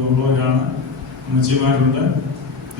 ഉള്ളവരാണ് അമ്മച്ചിമാരുണ്ട്.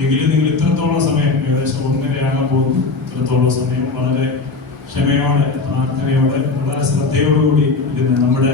എങ്കിലും നിങ്ങൾ ഇത്രത്തോളം സമയം ഏകദേശം 1:30 പോകുന്നു. ഇത്രത്തോളം സമയം വളരെ ക്ഷമയോടെ, പ്രാർത്ഥനയോടെ, വളരെ ശ്രദ്ധയോടുകൂടി ഇരുന്ന് നമ്മുടെ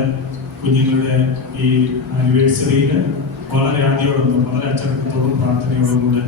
കുഞ്ഞുങ്ങളുടെ ഈ ആനിവേഴ്സറിയിൽ വളരെ ആദ്യോടൊന്നും വളരെ അച്ചടക്കത്തോടും പ്രാർത്ഥനയോടും കൂടെ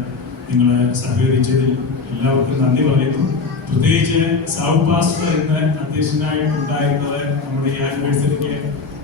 നിങ്ങളെ സഹകരിച്ചതിൽ എല്ലാവർക്കും നന്ദി പറയുന്നു. പ്രത്യേകിച്ച് സൗത്ത് പാസ്റ്റർ ഇന്ന് അധ്യക്ഷനായിട്ടുണ്ടായിരുന്നത് നമ്മുടെ ഈ ആനിവേഴ്സറിക്ക്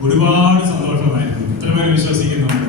ഒരുപാട് സന്തോഷമായിരുന്നു. ഇത്ര പേര് വിശ്വസിക്കുന്നുണ്ട്.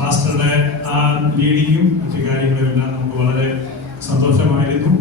പാസ്റ്ററുടെ ആ ലീഡിങ്ങും മറ്റു കാര്യങ്ങളെല്ലാം നമുക്ക് വളരെ സന്തോഷമായിരുന്നു.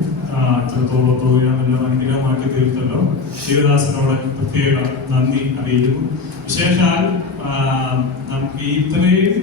ഇത്രത്തോളം പ്രോഗ്രാമെല്ലാം അനുഗ്രഹമാക്കി തീർത്തല്ലോ. ശിവദാസനോട് പ്രത്യേക നന്ദി അറിയിക്കുന്നു. വിശേഷാൽ നമുക്ക് ഇത്രയും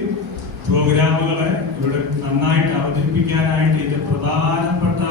പ്രോഗ്രാമുകളെ ഇവിടെ നന്നായിട്ട് അവതരിപ്പിക്കാനായിട്ട് ഇതിന്റെ പ്രധാനപ്പെട്ട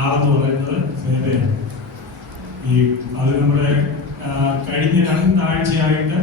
ആളെന്ന് പറയുന്നത് ഫേബയാണ്. അത് നമ്മുടെ കഴിഞ്ഞ 2 ആഴ്ചയായിട്ട്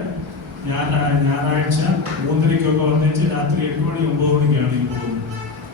ഞായറാഴ്ച 3:30 വന്നേച്ച് രാത്രി 8 മണി 9 മണിക്കാണ് ഈ പോകുന്നത്.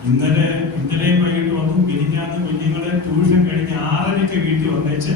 ഇന്നലെയും വൈകിട്ട് വന്നു. മിനിഞ്ഞാന്ന് കുഞ്ഞുങ്ങളെ ട്യൂഷൻ കഴിഞ്ഞ് 6:30 വീട്ടിൽ വന്നേച്ച്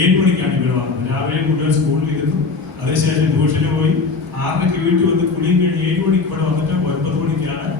7 മണിക്കാണ് ഇവിടെ വന്നത്. രാവിലെ മുഴുവൻ സ്കൂളിൽ ഇരുന്നു. അതിനുശേഷം ട്യൂഷന് പോയി 6:30 വീട്ടിൽ വന്ന് കുളിയും കഴിഞ്ഞ് 7 മണിക്ക് ഇവിടെ വന്നിട്ട് 9 മണിക്കാണ്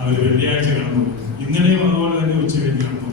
അവർ വെള്ളിയാഴ്ച കടന്നു. ഇന്നലെയും അതുപോലെ തന്നെ ഉച്ച കഴിഞ്ഞ് കടന്നു.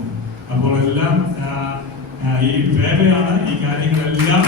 അപ്പോൾ എല്ലാം ഈ വേദയാണ് ഈ കാര്യങ്ങളെല്ലാം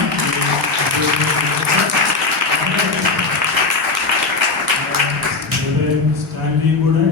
സ്റ്റാൻഡിയും കൂടെ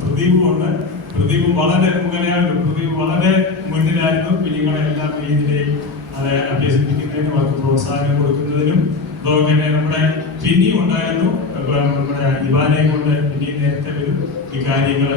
പ്രദീപുമുണ്ട്. പ്രദീപ് വളരെ മുകളിലായിരുന്നു. പ്രദീപ് വളരെ മുന്നിലായിരുന്നു. കുഞ്ഞുങ്ങളെ എല്ലാ രീതിയിലെയും അത് അഭ്യസിപ്പിക്കുന്നതിനും അവർക്ക് പ്രോത്സാഹനം കൊടുക്കുന്നതിനും. അതുപോലെ നമ്മുടെ പിന്നി ഉണ്ടായിരുന്നു. നമ്മുടെ ഇവാനെയും കൊണ്ട് പിന്നി നേരത്തെ വരും. ഈ കാര്യങ്ങൾ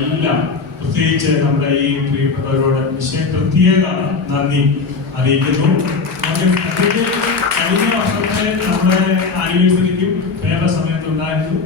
എല്ലാം പ്രത്യേകിച്ച് നമ്മുടെ ഈ പ്രിയപ്പെട്ടവരോട് പ്രത്യേക നന്ദി അറിയിക്കുന്നു. കഴിഞ്ഞ വർഷത്തെ നമ്മുടെ ആനിവേഴ്സറിക്കും വേറെ സമയത്തുണ്ടായിരുന്നു.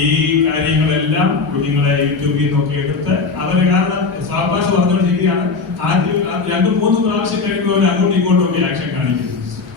ഈ കാര്യങ്ങളെല്ലാം കുഞ്ഞുങ്ങളെ യൂട്യൂബിൽ നിന്നൊക്കെ എടുത്ത് അവരെ, കാരണം സാവകാശ പറഞ്ഞോട് ശരിയാണ്, ആദ്യം 2-3 പ്രാവശ്യം കഴിയുമ്പോൾ അവർ അങ്ങോട്ടും ഇങ്ങോട്ടും ഒക്കെ ആക്ഷൻ കാണിക്കും.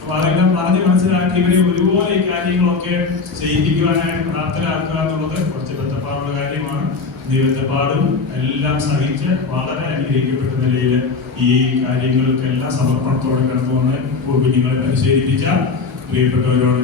അപ്പൊ അതെല്ലാം പറഞ്ഞ് മനസ്സിലാക്കി ഇവരെ ഒരുപോലെ ഈ കാര്യങ്ങളൊക്കെ ചെയ്യിപ്പിക്കുവാനായിട്ട് പ്രാപ്തരാക്കുക എന്നുള്ളത് കുറച്ച് ബന്ധപ്പാടുള്ള കാര്യമാണ്. ദൈവത്തെപ്പാടും എല്ലാം സഹിച്ച് വളരെ അനുഗ്രഹിക്കപ്പെട്ട നിലയിൽ ഈ കാര്യങ്ങൾക്കെല്ലാം സമർപ്പണത്തോടെ കടന്നുവന്ന് കുഞ്ഞുങ്ങളെ പരിശീലിപ്പിച്ച പ്രിയപ്പെട്ടവരോട്,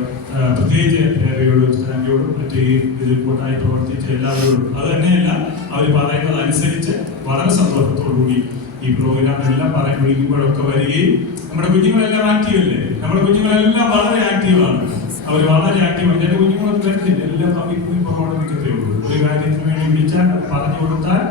പ്രത്യേകിച്ച് പേരയോടും സ്റ്റാൻഡിയോടും മറ്റു ഇതിൽ കൂട്ടായി പ്രവർത്തിച്ച എല്ലാവരോടും, അത് തന്നെയല്ല അവർ പറയുന്നത് അനുസരിച്ച് വളരെ സന്തോഷത്തോടുകൂടി ഈ പ്രോഗ്രാം എല്ലാം വിളിക്കുമ്പോഴൊക്കെ വരികയും നമ്മുടെ കുഞ്ഞുങ്ങളെല്ലാം ആക്റ്റീവല്ലേ. നമ്മുടെ കുഞ്ഞുങ്ങളെല്ലാം വളരെ ആക്റ്റീവാണ്. അവർ വളരെ ആക്റ്റീവാണ്. എൻ്റെ കുഞ്ഞുങ്ങളൊക്കെ വരുന്നില്ല, എല്ലാം തമ്മിൽ പുറകോടെ നിൽക്കത്തേ ഉള്ളൂ. ഒരു കാര്യത്തിന് വേണ്ടി വിളിച്ചാൽ പറഞ്ഞു കൊടുത്താൽ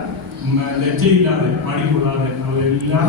ലജ്ജയില്ലാതെ മടികൂടാതെ അവരെല്ലാം.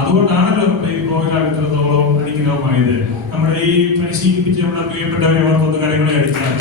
അതുകൊണ്ടാണല്ലോ ഈ പ്രോഗ്രാം ഇത്രത്തോളം അനുഗ്രഹമായത്. നമ്മുടെ ഈ പരിശീലിപ്പിച്ച് നമ്മുടെ പ്രിയപ്പെട്ടവരെ അവർക്കൊന്ന് കരങ്ങളെ അടിച്ചാൽ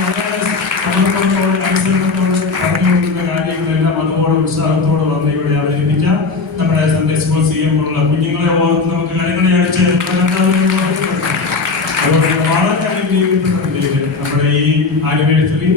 വളരെ സമർപ്പണത്തോടെ അനുസരണത്തോടെ പറഞ്ഞു കൊടുക്കുന്ന കാര്യങ്ങളെല്ലാം അതുപോലെ ഉത്സാഹത്തോടെ വന്ന് ഇവിടെ അവതരിപ്പിച്ച നമ്മുടെ സൺഡേ സ്കൂൾ CM ഉള്ള കുഞ്ഞുങ്ങളെ ഓർത്ത് നമുക്ക് കരങ്ങളെ അടിച്ച് അതുപോലെ വളരെ അനുഗ്രഹിക്കപ്പെട്ട നിലയിൽ നമ്മുടെ ഈ ആനിവേഴ്സറി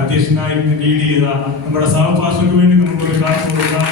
അധ്യക്ഷനായി ലീഡ് ചെയ്ത നമ്മുടെ സഹപാഠകർക്ക് വേണ്ടി നമുക്കൊരു ക്ലാസ് കൊടുക്കാം.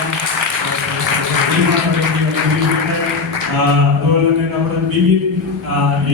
അതുപോലെ തന്നെ നമ്മുടെ ബിബി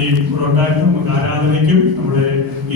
ഈ ഉണ്ടായിരുന്നു. നമുക്ക് ആരാധനയ്ക്കും നമ്മുടെ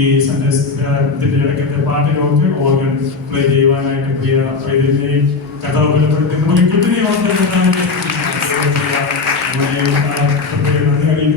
ഈ സന്ദേശത്തിന്റെ ഇടയ്ക്കത്തെ പാട്ടിനൊക്കെ ഓർഗൻ പ്ലേ ചെയ്യുവാനായിട്ട് പ്രിയ പൈതലിനെയും കഥാവ് ബലപ്പെടുത്തി നമുക്ക് കിട്ടുകയും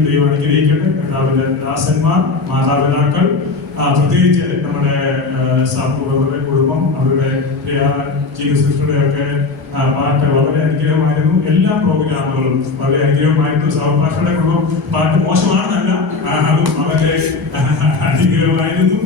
ദൈവം അനുഗ്രഹിക്കട്ടെ. കഥാവിന്റെ ദാസന്മാർ, മാതാപിതാക്കൾ, പ്രത്യേകിച്ച് നമ്മുടെ സാപ്പുകളുടെ കുടുംബം, അവരുടെ ജീവസൃഷ്ടിയുടെയൊക്കെ പാട്ട് വളരെ അനുഗ്രഹമായിരുന്നു. എല്ലാ പ്രോഗ്രാമുകളും വളരെ അനുഗ്രഹമായിരുന്നു. സൗഭാഷയുടെ കുടുംബം പാട്ട് മോശമാണെന്നല്ല, അതും വളരെ അനുഗ്രഹമായിരുന്നു.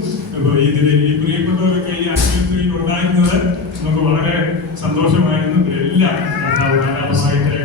ഇതിൽ ഈ പ്രിയപ്പെട്ടവരൊക്കെ ഈ ആശുപത്രിയിൽ ഉണ്ടായിരുന്നത് നമുക്ക് വളരെ സന്തോഷമായിരുന്നു. ഇവരെല്ലാം ധാരാളമായിട്ട്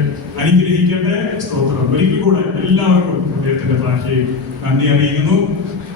അനുഗ്രഹിക്കട്ടെ. സ്തോത്രം. ഒരിക്കൽ കൂടെ എല്ലാവർക്കും ഹൃദയത്തിന്റെ ഭാഷയിൽ നന്ദി അറിയിക്കുന്നു.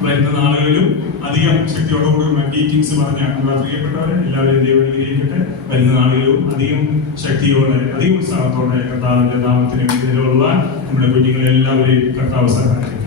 വരുന്ന നാളുകളിലും അധികം ശക്തിയോടുകൂടി മീറ്റിംഗ്സ് പറഞ്ഞ നമ്മുടെ പ്രിയപ്പെട്ടവരെ എല്ലാവരും ദൈവം അനുഗ്രഹിക്കട്ടെ. വരുന്ന നാളുകളിലും അധികം ശക്തിയോടെ, അധികം ഉത്സാഹത്തോടെ കർത്താവിന്റെ നാമത്തിന് എതിരുള്ള നമ്മുടെ കുഞ്ഞുങ്ങളെല്ലാവരെയും കർത്താവ് സഹായിക്കും.